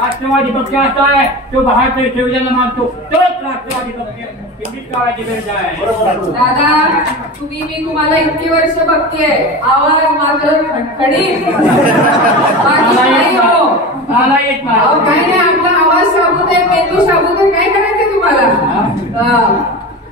राष्ट्रवादी पक्ष असा आहे तो भारतीय शिवसेना मानतो, तोच राष्ट्रवादी पक्ष किंचित काळाची गरज आहे. दादा मी तुम्हाला इतकी वर्ष बघतेय, आवाज मात्र खणखणीत काही नाही. आपला आवाज शाबूत आहे, मेंदू शाबूत आहे, काय करायचंय तुम्हाला?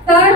तर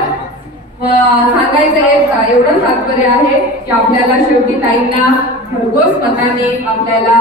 सांगायचं आहे एवढं तात्पर्य आहे की आपल्याला शेवटी ताईंना भरघोस मताने आपल्याला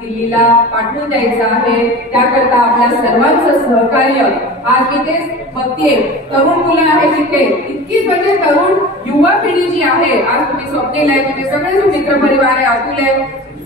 दिल्लीला पाठवून द्यायचं आहे. त्याकरता आपल्या सर्वांचं सहकार्य आज मी तेच बघतेय, तरुण मुलं आहेत तिथे, इतकी म्हणजे तरुण युवा पिढी जी आहे. आज तुम्ही स्वप्नील आहे, तुम्ही सगळे जो मित्र परिवार आहे, अतुल आहे,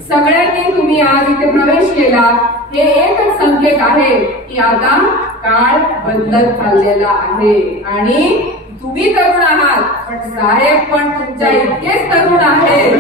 सगळ्यांनी तुम्ही आज इथे प्रवेश केला. हे एकच संकेत आहे की आता काळ बदलत चाललेला आहे आणि तुम्ही तरुण आहात, पण साहेब पण तुमच्या इतकेच तरुण आहेत.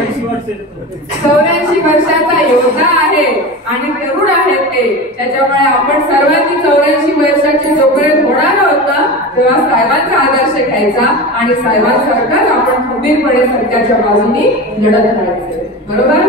84 वर्षाचा योद्धा आहे आणि तरुण आहेत ते. त्याच्यामुळे आपण सर्वांनी 84 वर्षाचे जोपर्यंत होणार होतं तेव्हा साहेबांचा आदर्श घ्यायचा आणि साहेबांसारखाच आपण खंबीरपणे सत्याच्या बाजूने लढत राहायचं, बरोबर?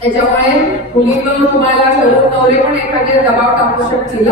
त्याच्यामुळे मुलींना तुम्हाला तरुण नवरे पण एखादे दबाव टाकू शकतील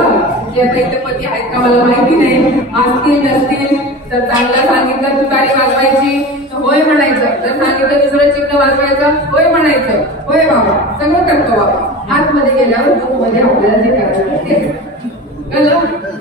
की आता इथे पती आहेत का मला माहिती नाही, असतील नसतील. तर चांगलं सांगितलं तुतारी वाजवायची तर होय म्हणायचं, जर सांगितलं दुसरं चिन्ह वाजवायचं होय म्हणायचं. होय बाबा, सगळं करतो बाबा. आतमध्ये गेल्यावर मध्ये आपल्याला जे करायचं ते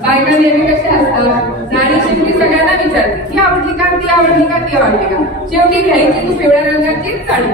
बायका नेहमी कशा असतात, नाणी शेवटी सगळ्यांना विचारते ती आवडली का, ती आवडली का, ती आवडली का. शेवटी घ्यायची तू पिवळ्या रंगाचीच साडी,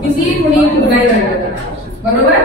किती कुणी कुठलाही रंगाची, बरोबर?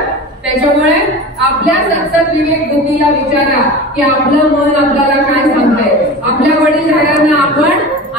त्याच्यामुळे आपल्या सत्सद विवेक बुद्धीला विचारा की आपलं मन आपल्याला काय सांगतंय. आपल्या वडीलधाऱ्यांना आपण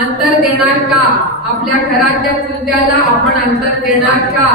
अंतर देणार का? आपल्या घरातल्या चुलत्याला आपण अंतर देणार का?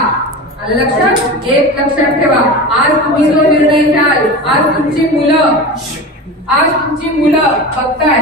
आलं लक्षात? एक लक्षात ठेवा, आज तुम्ही जो निर्णय घ्याल, आज तुमची मुलं बघताय,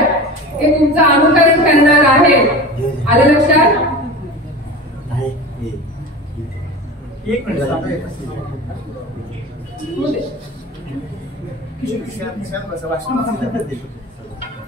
हे तुमचं अनुकरण करणार आहे. आलं लक्षात?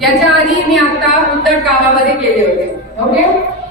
याच्या आधी मी आता उद्धट गावामध्ये गेले होते, ओके?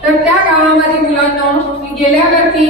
तर त्या गावामध्ये मुलांना मी गेल्यावरती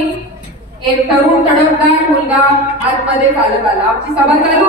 एक तरुण तडफदार मुलगा आतमध्ये चालत आला. आमची सभा चालू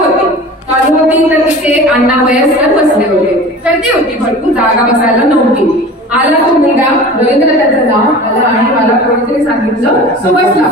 होती तर तिथे एक अण्णा वयस्कर बसले होते. गर्दी होती, भरपूर जागा बसायला नव्हती. आला तो मुलगा, रवींद्र त्याचं नाव आलं आणि मला कोणीतरी सांगितलं तो बसला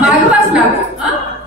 माग बसला.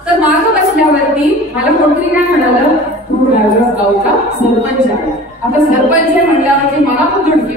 तर माग बसल्यावरती मला कोणतरी काय म्हणालं, तू गावचा सरपंच आहे. आता सरपंच म्हणल्यावरती मला पण धडकी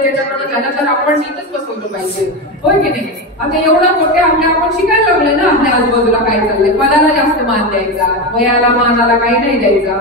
त्याच्याकडे तर आपण इथंच बसवलं पाहिजे, होय की नाही? आता एवढं मोठे आपण शिकायला लागले ना आपल्या आजूबाजूला काय चाललंय. पदाला जास्त मान द्यायचा, वयाला मानाला काही नाही द्यायचा.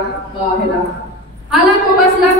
आला तो बसला,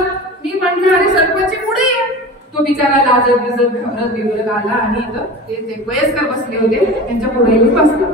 मी म्हटलं अरे सरपंच पुढे ये. तो बिचारा लाजत बिजत घाबरत बिबरत आला आणि ते वयस्कर बसले होते त्यांच्या पुढे येऊन बसला.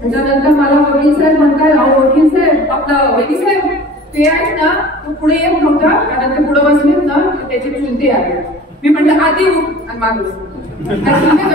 त्याच्यानंतर मला वकील साहेब म्हणतात, वकील साहेब आपलं वकील साहेब ते आहेत ना, तो पुढे येत नव्हता कारण ते पुढे बसलेत ना त्याचे चुलते आले. मी म्हटलं आधी उठ आणि मागे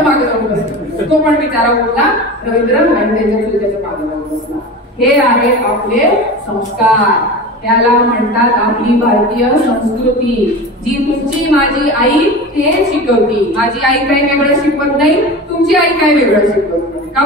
मागे जाऊन बसला. तो पण बिचारा उठला, रवींद्र आणि त्याच्या चुलत्याच्या मागे जाऊन बसला. हे आहे आपले संस्कार, त्याला म्हणतात आपली भारतीय संस्कृती, जी तुमची माझी आई ते शिकवती. माझी आई काही वेगळं शिकवत नाही, तुमची आई काय वेगळं शिकवत नाही का?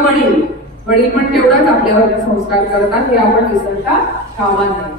वडील पण तेवढाच आपल्यावर संस्कार करतात, हे आपण विसरता कामा नाही.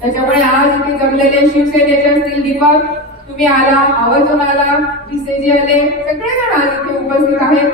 त्याच्यामुळे आज इथे जमलेले शिवसेनेचे असतील, दीपक तुम्ही आला, आवर्जून आला, भिसेजी आले, सगळेजण आज इथे उपस्थित आहेत.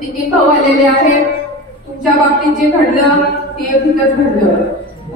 नितीन भाऊ आलेले आहेत. तुमच्या बाबतीत जे घडलं ते तिथंच घडलं,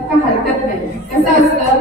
आता हरकत नाही. कसं असतं,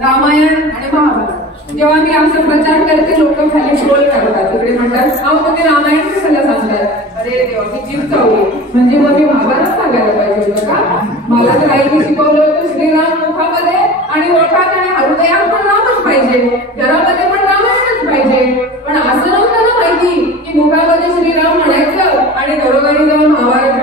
रामायण आणि महाभारत जेव्हा मी आमचा प्रचार करते लोक खाली ट्रोल करतात, तिकडे म्हणतात अहो तुम्ही रामायण कशाला सांगतात. अरे देवा, मी जीव चावली म्हणजे मग मी महाभारत सांगायला पाहिजे होतं का? मला तर आईने शिकवलं होतं श्रीराम मुखामध्ये आणि ओठात आणि हृदयात पण रामच पाहिजे, घरामध्ये पण रामायणच पाहिजे. पण असं नव्हतं ना माहिती की मुखामध्ये श्रीराम म्हणायचं आणि घरोघरी जाऊन महाभारत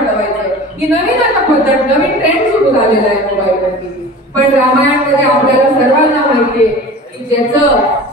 घडवायचं. ही नवीन आता पद्धत, नवीन ट्रेंड सुरू झालेला आहे मोबाईलवरती. पण रामायणमध्ये आपल्याला सर्वांना माहितीये की ज्याचं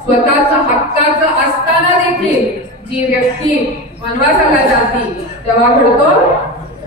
स्वतःचं हक्काचं असताना देखील जी व्यक्ती वनवासाला जाती तेव्हा घडतो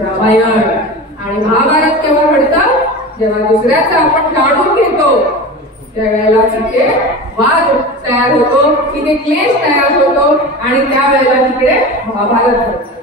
रामायण, आणि महाभारत केव्हा घडतं जेव्हा दुसऱ्याचं आपण काढून घेतो त्यावेळेला तिथे वाद तयार होतो, तिथे क्लेश तयार होतो आणि त्यावेळेला तिकडे महाभारत घडतं.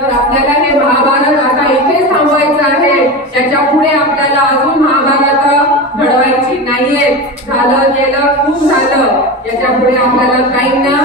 तर आपल्याला हे महाभारत आता इथे थांबवायचं आहे. त्याच्या पुढे आपल्याला अजून महाभारत घडवायची नाहीये. झालं गेलं खूप झालं. याच्या पुढे आपल्याला काहींना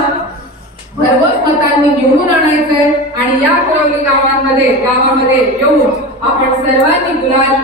भरघोस मतांनी निवडून आणायचंय आणि या कुळवली गावामध्ये येऊन आपण सर्वांनी गुलाल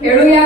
खेळूया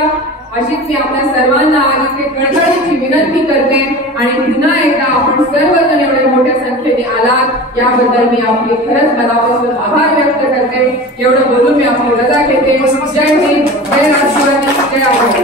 अशीच मी आपल्या सर्वांना आज इथे कळकळीची विनंती करते. आणि पुन्हा एकदा आपण सर्वजण एवढ्या मोठ्या संख्येने आलात याबद्दल मी आपली खरंच मनापासून आभार व्यक्त करते. एवढं बोलून मी आपली रजा घेते. जय हिंद, जय राष्ट्रवादी, जय आघाडी.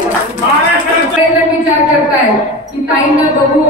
विचार करताय की ताईंना बघू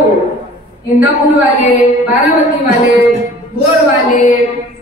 इंदापूरवाले, बारामतीवाले, बोरवाले,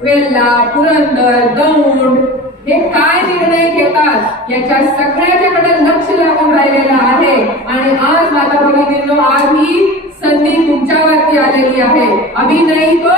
वेल्ला, पुरंदर, दौंड हे काय निर्णय घेतात याच्या सगळ्याच्याकडे लक्ष लागून राहिलेलं आहे. आणि आज माझ्या भगिनींनो, आज ही संधी तुमच्यावरती आलेली आहे. अभी नाही तो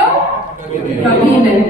कभी नाही.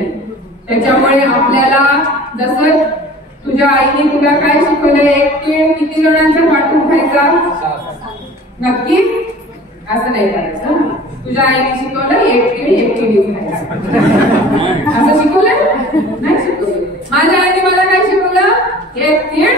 त्याच्यामुळे आपल्याला जसं तुझ्या आईने तुला काय शिकवलं, एक तीळ किती जणांच्या वाटून खायचा, नक्की असं नाही करायचं. तुझ्या आईने शिकवलं एक तीळ एकटी खायचं, असं शिकवलं नाही शिकवलं. माझ्या आईने मला काय शिकवलं, एक तीळ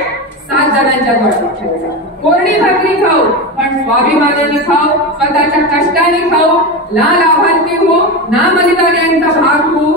7 जणांच्या वाटून खायचा. कोरडी भाकरी खाऊ पण स्वाभिमानाने खाऊ, स्वतःच्या कष्टाने खाऊ, ना लाभार्थी हो ना बलिदान्यांचा भाग हो.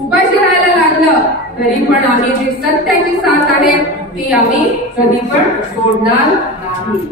उपाशी राहायला लागलं तरी पण आम्ही जी सत्याची साथ आहे ती आम्ही कधी पण सोडणार नाही.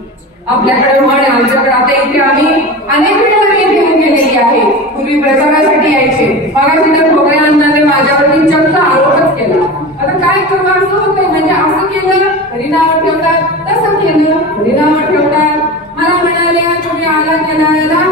आपल्याकडे म्हण, आमच्याकडे आता इथे आम्ही अनेक वेळा घेऊन गेलेली आहे. पूर्वी प्रचारासाठी यायचे, मगाशी ठोकरे अण्णाने माझ्यावरती चक्क आरोपच केला. आता काय करू असं होतं, म्हणजे असं केलं तरी नावं ठेवतात, तसं केलं तरी नावं ठेवतात. मला म्हणाले तुम्ही आला गेला वेळेला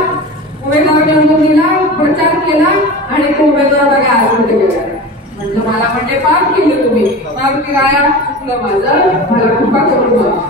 उमेदवार निवडून दिला, प्रचार केला आणि तो उमेदवार बघा आज कुठे गेला. म्हणजे मला म्हणते पाप केली तुम्ही, मारुती राया चुकलं माझं, मला कृपा करून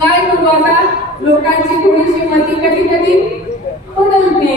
काय करू. आता लोकांची थोडीशी मती कधी कधी बदलते,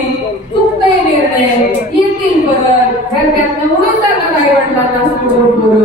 चुकतंय निर्णय, येतील परत घरच्यातनं उडून जातात आई वडिलांना सोडून.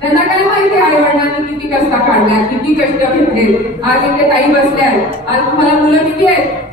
त्यांना काय माहिती आई वडिलांनी किती कष्ट काढल्या, किती कष्ट घेतले. आज इथे ताई बसल्या, आज तुम्हाला मुलं किती आहेत?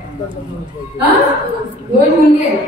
2 मुली आहेत,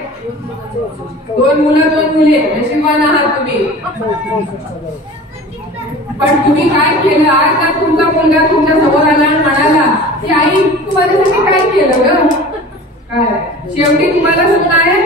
2 मुलं 2 मुली. नशिबान आहात तुम्ही. पण तुम्ही काय केलं. आज का तुमचा मुलगा तुमच्या समोर आला आणि म्हणाला की आई तू माझ्यासाठी काय केलं ग, काय शेवटी तुम्हाला सून आहे.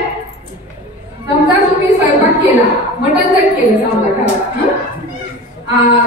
समजा तुम्ही स्वयंपाक केला, मटण जर केलं समजा घरात,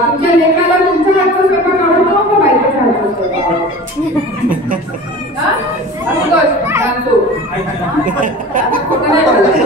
तुमच्या लेकाला तुमच्या हातचा स्वयंपाक आवडतो का बायकोच्या हातचा स्वयंपाक? खोटं नाही बोलत.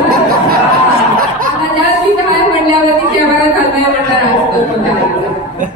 आता जास्त काय म्हणल्यावरती शेवारा चाललाय म्हणणार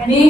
मी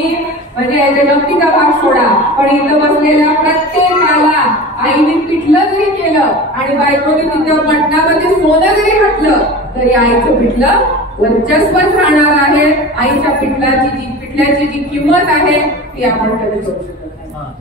म्हणजे याच्या गमतीचा भाग सोडा. पण इथं बसलेल्या प्रत्येकाला आईने पिठलं जरी केलं आणि बायकोने तिथं मटणामध्ये सोनं जरी घातलं तरी आईचं पिठलं वर्चस्वच राहणार आहे. आईच्या पिठल्याची जी किंमत आहे ती आपण कधी करू शकत नाही.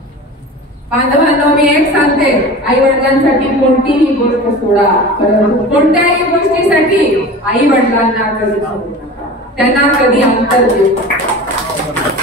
बांधवांनो, मी एक सांगते, आई वडिलांसाठी कोणतीही गोष्ट सोडा, परंतु कोणत्याही गोष्टीसाठी आई वडिलांना कधी सोडू नका, त्यांना कधी अंतर देऊ नका.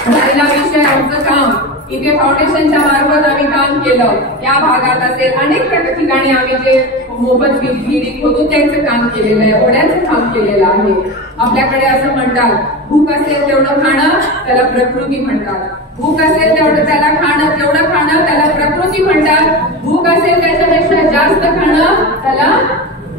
पहिला विषय आमचं काम इथे फाउंडेशनच्या मार्फत आम्ही काम केलं. या भागात असेल अनेक ठिकाणी आम्ही जे मोफत विहिरी खोदून त्यांचं काम केलेलं आहे, ओढ्याचं काम केलेलं आहे. आपल्याकडे असं म्हणतात, भूक असेल तेवढं खाणं त्याला प्रकृती म्हणतात. भूक असेल तेवढं त्याला खाणं, तेवढं खाणं त्याला प्रकृती म्हणतात. भूक असेल त्याच्यापेक्षा जास्त खाणं त्याला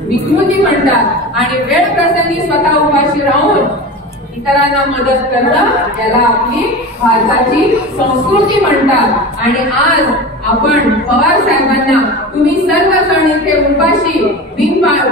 विकृती म्हणतात. आणि वेळ प्रसंगी स्वतः उपाशी राहून इतरांना मदत करणं याला आपली भारताची संस्कृती म्हणतात. आणि आज आपण पवार साहेबांना तुम्ही सर्वजण इथे उपाशी,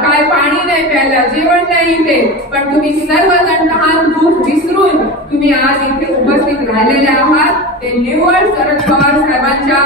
काय पाणी नाही प्यायला, जेवण नाही इथे, पण तुम्ही सर्वजण तहान भूक विसरून तुम्ही आज इथे उपस्थित राहिलेले आहात. ते निव्वळ शरद पवार साहेबांच्या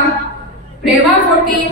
प्रेमापोटी.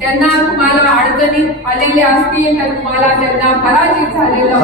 त्यांना तुम्हाला अडचणीत आलेले असतील तर तुम्हाला त्यांना पराजित झालेलं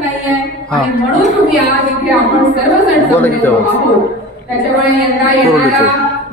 नाहीये आणि म्हणून तुम्ही आज इथे आपण सर्वजण आहोत. त्याच्यामुळे यंदा येणारा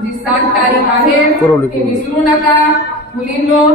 जी 7 तारीख आहे ती विसरू नका. मुलींनो,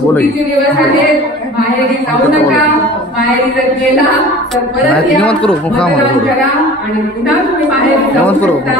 सुट्टीचे दिवस आहेत, माहेरी जाऊ नका. माहेरी जर गेला तर परत या, मतदान करा आणि पुन्हा तुम्ही माहेरी जाऊ शकता.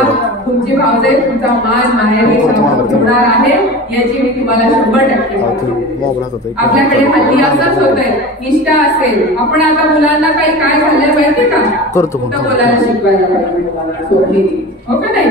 तुमची भावजाई तुमचा मान माहेरी होणार आहे याची मी तुम्हाला 100% आपल्याकडे हल्ली असंच होतंय, निष्ठा असेल. आपण आता मुलांना काही काय झालं माहितीये का, कुठं बोलायला शिकवायला पाहिजे सोडली, हो का नाही.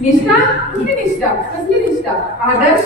निष्ठा कुठली निष्ठा, कसली निष्ठा. आदर्श,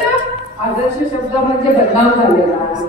आदर्श शब्द म्हणजे बदनाम झालेला आहे.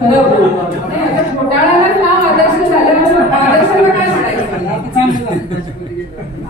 खरं बोलतो नाही, आता घोटाळ्यालाच नाव आदर्श झालं, आदर्शाला काय म्हणायचं.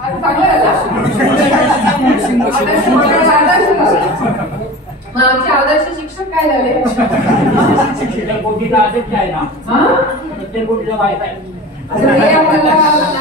आज चांगलं मग आमचे आदर्श शिक्षक काय झाले.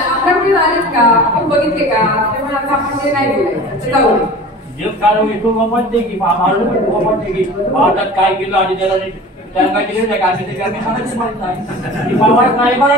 आपल्याकडे आलेत का, आपण बघितले का, त्यामुळे आता आपण ते नाही बोलायचं. जाऊ भारतात काय केलं आणि त्याला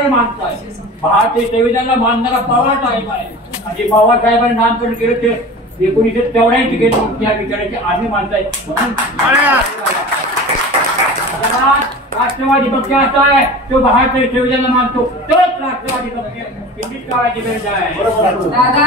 मानताय. भारतीय संविधानाला मानणारा पवार साहेब आहे आणि पवार साहेबांनी नामकरण केलं ते 1984 केलं त्या विचाराची आम्ही मानताय. राष्ट्रवादी पक्ष असा आहे तो भारतीय संविधानाला मानतो, तोच राष्ट्रवादी पक्ष किंचित काळाची गरज आहे. दादा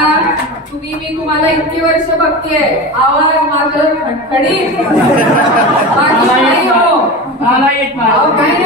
तुम्ही, मी तुम्हाला इतकी वर्ष बघतेय, आवाज मात्र खडखडीत काही नाही.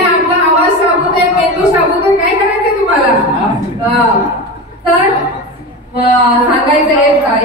आपला आवाज शाबूत आहे, मेंदू शाबूत आहे, काय करायचंय तुम्हाला. तर सांगायचं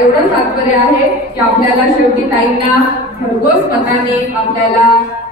एवढं तात्पर्य आहे की आपल्याला शेवटी ताईंना भरघोस मताने आपल्याला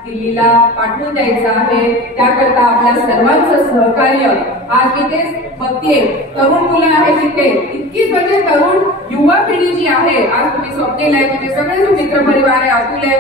दिल्लीला पाठवून द्यायचं आहे. त्याकरता आपल्या सर्वांचं सहकार्य आज मी तेच बघते, तरुण मुलं आहेत इथे, इतकी म्हणजे तरुण युवा पिढी जी आहे. आज तुम्ही स्वप्नील आहे, तुझे सगळे मित्र परिवार आहे, अतुल आहे,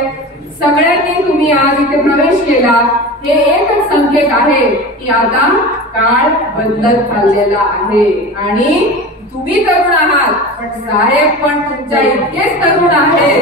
सगळ्यांनी तुम्ही आज इथे प्रवेश केला. हे एकच संकेत आहे की आता काळ बदलत चाललेला आहे आणि तुम्ही तरुण आहात, पण साहेब पण तुमच्या इतकेच तरुण आहेत.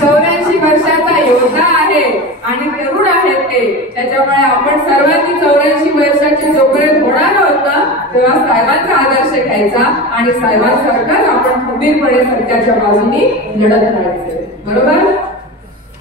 84 वर्षाचा योद्धा आहे आणि तरुण आहेत ते. त्याच्यामुळे आपण सर्वांनी 84 वर्षाचे जोपर्यंत होणार आहोत ना, तेव्हा साहेबांचा आदर्श घ्यायचा आणि साहेबांसारखाच आपण खंबीरपणे सत्याच्या बाजूने लढत राहायचं. बरोबर.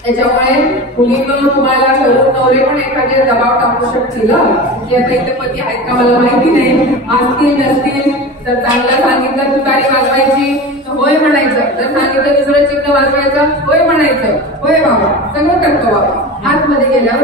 त्याच्यामुळे मुलींना तुम्हाला तरुण नवरे पण एखादे दबाव टाकू शकतील की आता इथे पती आहेत का मला माहिती नाही, असतील नसतील. तर चांगलं सांगितलं तुतारी वाजवायची तर होय म्हणायचं, जर सांगितलं दुसरं चिन्ह वाजवायचं होय म्हणायचं. होय बाबा, सगळं करतो बाबा. आतमध्ये गेल्यावर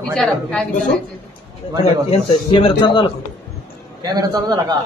विचारा काय विचारायचं. कॅमेरा चालू झाला का.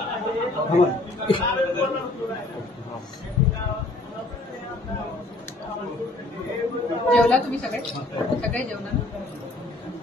जेवला तुम्ही सगळे जेवला.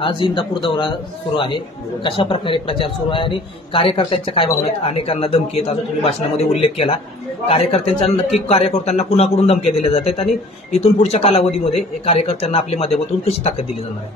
आज इंदापूर दौरा सुरू आहे, कशा प्रकारे प्रचार सुरू आहे आणि कार्यकर्त्यांच्या काय भावना आहेत. अनेकांना धमकी येतात, तुम्ही भाषणामध्ये उल्लेख केला. कार्यकर्त्यांच्या नक्की कार्यकर्त्यांना कुणाकडून धमक्या दिल्या जात आहेत आणि इथून पुढच्या कालावधीमध्ये कार्यकर्त्यांना आपल्या माध्यमातून कशी ताकद दिली जाणार आहे.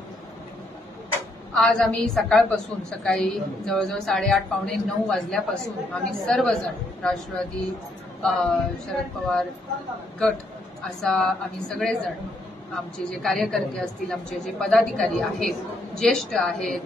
आज आम्ही सकाळी जवळजवळ 8:30 पावणे 9 वाजल्यापासून आम्ही सर्वजण राष्ट्रवादी शरद पवार गट असा आम्ही सगळेजण, आमचे जे कार्यकर्ते असतील, आमचे जे पदाधिकारी आहेत, ज्येष्ठ आहेत,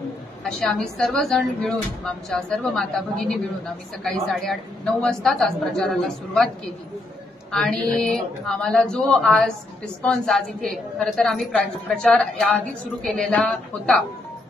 असे आम्ही सर्वजण मिळून, आमच्या सर्व माता भगिनी मिळून आम्ही सकाळी 8:30-9 वाजताच आज प्रचाराला सुरुवात केली. आणि आम्हाला जो आज रिस्पॉन्स आज इथे, खरं तर आम्ही प्रचार याआधीच सुरू केलेला होता,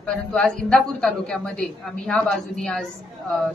परंतु आज इंदापूर तालुक्यामध्ये आम्ही ह्या बाजूनी आज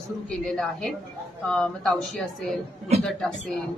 सुरू केलेलं आहे. तावशी असेल, उदट असेल,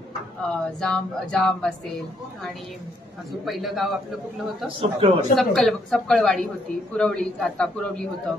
जाम असेल आणि अजून पहिलं गाव आपलं कुठलं होतं, सपकळवाडी होती, पुरवली होतं.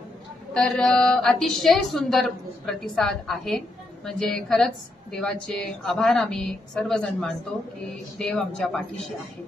तर अतिशय सुंदर प्रतिसाद आहे. म्हणजे खरंच देवाचे आभार आम्ही सर्वजण मानतो की देव आमच्या पाठीशी आहे.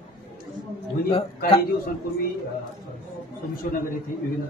काही दिवसांपूर्वी संशोधनगर येथे विविध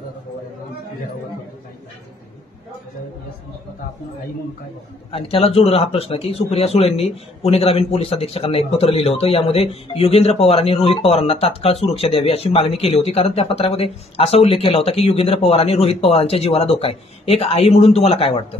आणि त्याला जोडून हा प्रश्न की सुप्रिया सुळेंनी पुणे ग्रामीण पोलीस अधीक्षकांना एक पत्र लिहिलं होतं. यामध्ये योगेंद्र पवार आणि रोहित पवारांना तात्काळ सुरक्षा द्यावी अशी मागणी केली होती. कारण त्या पत्रामध्ये असा उल्लेख केला होता की योगेंद्र पवार आणि रोहित पवारांच्या जीवाला धोका आहे. एक आई म्हणून तुम्हाला काय वाटतं.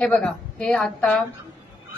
हे बघा, हे आता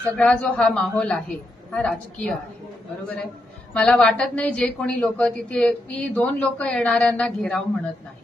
सगळा जो हा माहोल आहे हा राजकीय आहे. बरोबर आहे. मला वाटत नाही जे कोणी लोक तिथे, मी 2 लोक येणाऱ्यांना घेराव म्हणत नाही.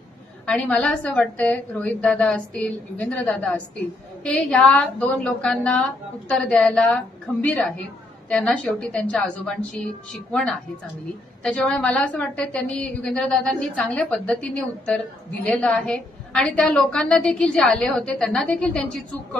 आणि मला असं वाटतंय रोहित दादा असतील, युगेंद्र दादा असतील, हे या 2 लोकांना उत्तर द्यायला खंबीर आहेत. त्यांना शेवटी त्यांच्या आजोबांची शिकवण आहे चांगली. त्याच्यामुळे मला असं वाटतं त्यांनी युगेंद्रदादांनी चांगल्या पद्धतीने उत्तर दिलेलं आहे आणि त्या लोकांना देखील जे आले होते त्यांना देखील त्यांची चूक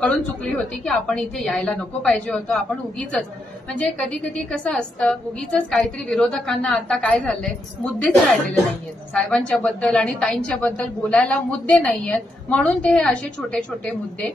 कळून चुकली होती की आपण इथे यायला नको पाहिजे होतं. आपण उगीच म्हणजे कधी कधी कसं असतं उगीच काहीतरी विरोधकांना आता काय झालंय मुद्देच राहिलेले नाहीयेत साहेबांच्या बद्दल आणि ताईंच्या बद्दल बोलायला मुद्दे नाहीयेत म्हणून ते हे असे छोटे छोटे मुद्दे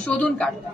शोधून काढतात.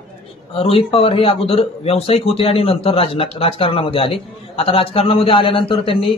रोहित पवार हे अगोदर व्यावसायिक होते आणि नंतर राजकारणामध्ये आले. आता राजकारणामध्ये आल्यानंतर त्यांनी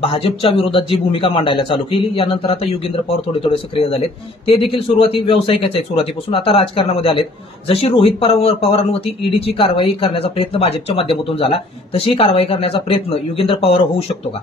भाजपच्या विरोधात जी भूमिका मांडायला चालू केली. यानंतर आता योगेंद्र पवार थोडे सक्रिय झालेत. ते देखील व्यावसायिकच आहेत सुरुवातीपासून, आता राजकारणामध्ये आलेत. जशी रोहित पवारांवरती ईडीची कारवाई करण्याचा प्रयत्न भाजपच्या माध्यमातून झाला तशी कारवाई करण्याचा प्रयत्न योगेंद्र पवार होऊ शकतो का?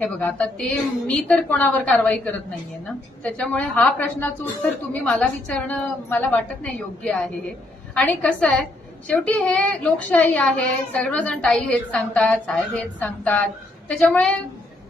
हे बघा आता ते मी तर कोणावर कारवाई करत नाहीये ना, त्याच्यामुळे हा प्रश्नाचं उत्तर तुम्ही मला विचारणं मला वाटत नाही योग्य आहे हे. आणि कसं आहे शेवटी हे लोकशाही आहे, सर्वजण ताई हेच सांगतात, साहेब हेच सांगतात. त्याच्यामुळे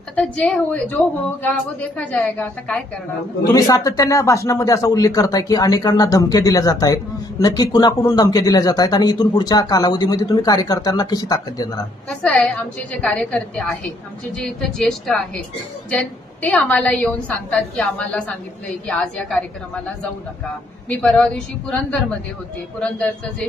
आता जो होगा वो देखा जाएगा. आता काय करणार. तुम्ही सातत्याने भाषणामध्ये असा उल्लेख करताय की अनेकांना धमक्या दिल्या जात आहेत. नक्की कुणाकडून धमक्या दिल्या जात आहेत आणि इथून पुढच्या कालावधीमध्ये तुम्ही कार्यकर्त्यांना कशी ताकद देणार आहात? कसं आहे आमचे जे कार्यकर्ते आहेत, आमचे जे इथे ज्येष्ठ आहेत, ते आम्हाला येऊन सांगतात की आम्हाला सांगितलंय की आज या कार्यक्रमाला जाऊ नका. मी परवा दिवशी पुरंदरमध्ये होते. पुरंदरचं जे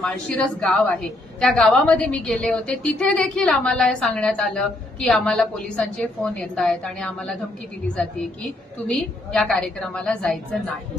माळशिरस गाव आहे त्या गावामध्ये मी गेले होते. तिथे देखील आम्हाला सांगण्यात आलं की आम्हाला पोलिसांचे फोन येत आहेत आणि आम्हाला धमकी दिली जाते की तुम्ही या कार्यक्रमाला जायचं नाही.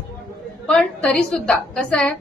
पण तरी सुद्धा कसं आहे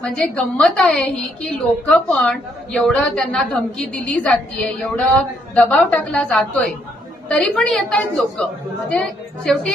म्हणजे गंमत आहे ही की लोक पण एवढं त्यांना धमकी दिली जातीये, एवढं दबाव टाकला जातोय तरी पण येत आहेत लोक. ते शेवटी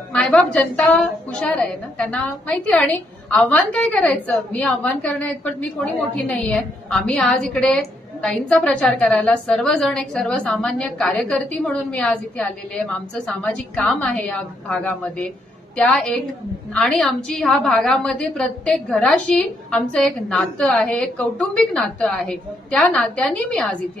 मायबाप जनता हुशार आहे ना, त्यांना माहिती आहे. आणि आव्हान काय करायचं, मी आव्हान करण्यात पण मी कोणी मोठी नाहीये. आम्ही आज इकडे ताईंचा प्रचार करायला सर्वजण एक सर्वसामान्य कार्यकर्ती म्हणून मी आज इथे आलेले आहे. आमचं सामाजिक काम आहे या भागामध्ये आणि आमची ह्या भागामध्ये प्रत्येक घराशी आमचं एक नातं आहे, एक कौटुंबिक नातं आहे. त्या नात्याने मी आज इथे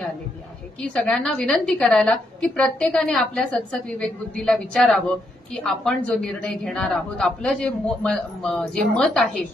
आलेली आहे की सगळ्यांना विनंती करायला की प्रत्येकाने आपल्या सत्सत विवेक बुद्धीला विचारावं की आपण जो निर्णय घेणार आहोत, आपलं जे मत आहे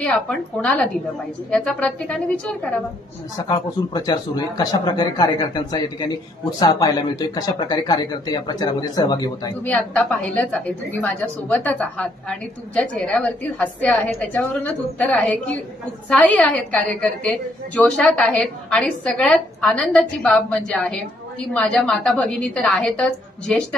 ते आपण कोणाला दिलं पाहिजे याचा प्रत्येकाने विचार करावा. सकाळपासून प्रचार सुरू आहे. कशा प्रकारे कार्यकर्त्यांचा या ठिकाणी उत्साह पाहायला मिळतोय, कशा प्रकारे कार्यकर्ते या प्रचारामध्ये सहभागी होत आहेत? तुम्ही आता पाहिलंच आहे, तुम्ही माझ्या सोबतच आहात आणि तुमच्या चेहऱ्यावरती हास्य आहे. त्याच्यावरूनच उत्तर आहे की उत्साही आहेत कार्यकर्ते, जोशात आहेत. आणि सगळ्यात आनंदाची बाब म्हणजे आहे की माझ्या माता भगिनी तर आहेतच, ज्येष्ठ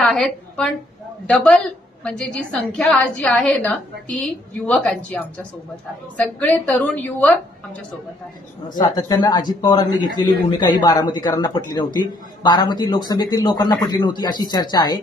आहेत, पण डबल म्हणजे जी संख्या आज जी आहे ना ती युवकांची आमच्या सोबत आहे. सगळे तरुण युवक आमच्या सोबत आहेत. सातत्यानं अजित पवारांनी घेतलेली भूमिका ही बारामतीकरांना पटली नव्हती, बारामती लोकसभेतील लोकांना पटली नव्हती अशी चर्चा आहे.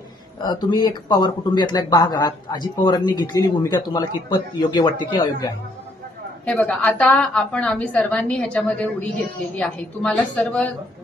तुम्ही एक पवार कुटुंबियातला एक भाग आहात. अजित पवारांनी घेतलेली भूमिका तुम्हाला कितपत योग्य वाटते की अयोग्य आहे? हे बघा आता आम्ही सर्वांनी ह्याच्यामध्ये उडी घेतलेली आहे. तुम्हाला सर्व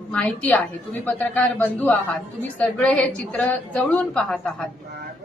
माहिती आहे, तुम्ही पत्रकार बंधू आहात, तुम्ही सगळे हे चित्र जवळून पाहत आहात.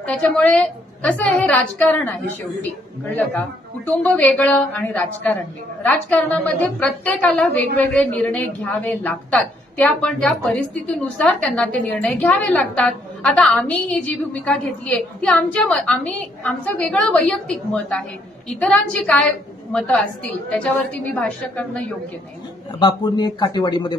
त्याच्यामुळे कसं हे राजकारण आहे शेवटी, कळलं का? कुटुंब वेगळं आणि राजकारण वेगळं. राजकारणामध्ये प्रत्येकाला वेगवेगळे निर्णय घ्यावे लागतात. त्या परिस्थितीनुसार त्यांना ते निर्णय घ्यावे लागतात. आता आम्ही ही जी भूमिका घेतलीये ती आमचं वेगळं वैयक्तिक मत आहे. इतरांची काय मतं असतील त्याच्यावरती मी भाष्य करणं योग्य नाही. बापूंनी एक काटेवाडीमध्ये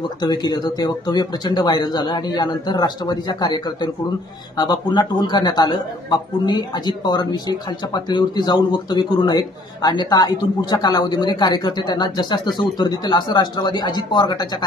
वक्तव्य केलं होतं, ते वक्तव्य प्रचंड व्हायरल झालं आणि यानंतर राष्ट्रवादीच्या कार्यकर्त्यांकडून बापूंना ट्रोल करण्यात आलं. बापूंनी अजित पवारांविषयी खालच्या पातळीवरती जाऊन वक्तव्य करू नयेत, अन्यथा इथून पुढच्या कालावधीमध्ये कार्यकर्ते त्यांना जशास तसं उत्तर देतील असं राष्ट्रवादी अजित पवार गटाच्या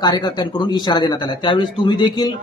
कार्यकर्त्यांकडून इशारा देण्यात आला. त्यावेळेस तुम्ही देखील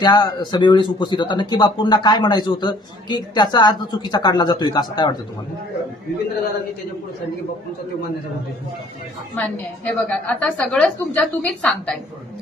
त्या सभेवेळेस उपस्थित होता. नक्की बापूंना काय म्हणायचं होतं की त्याचा अर्थ चुकीचा काढला जातोय का, असं काय वाटतं तुम्हाला? मान्य आहे. हे बघा आता सगळंच तुम्हीच सांगताय,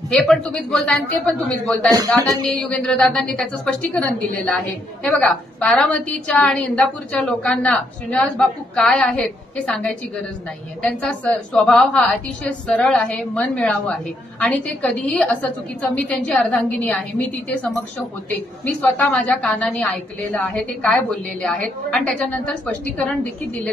हे पण तुम्हीच बोलताय आणि ते पण तुम्हीच बोलताय. युगेंद्र दादांनी त्याचं स्पष्टीकरण दिलेलं आहे. हे बघा बारामतीच्या आणि इंदापूरच्या लोकांना श्रीनिवास बापू काय आहेत हे सांगायची गरज नाहीये. त्यांचा स्वभाव हा अतिशय सरळ आहे, मनमिळावू आहे आणि ते कधीही असं चुकीचं, मी त्यांची अर्धांगिनी आहे, मी तिथे समक्ष होते, मी स्वतः माझ्या कानाने ऐकलेलं आहे ते काय बोललेले आहेत आणि त्याच्यानंतर स्पष्टीकरण देखील दिलेलं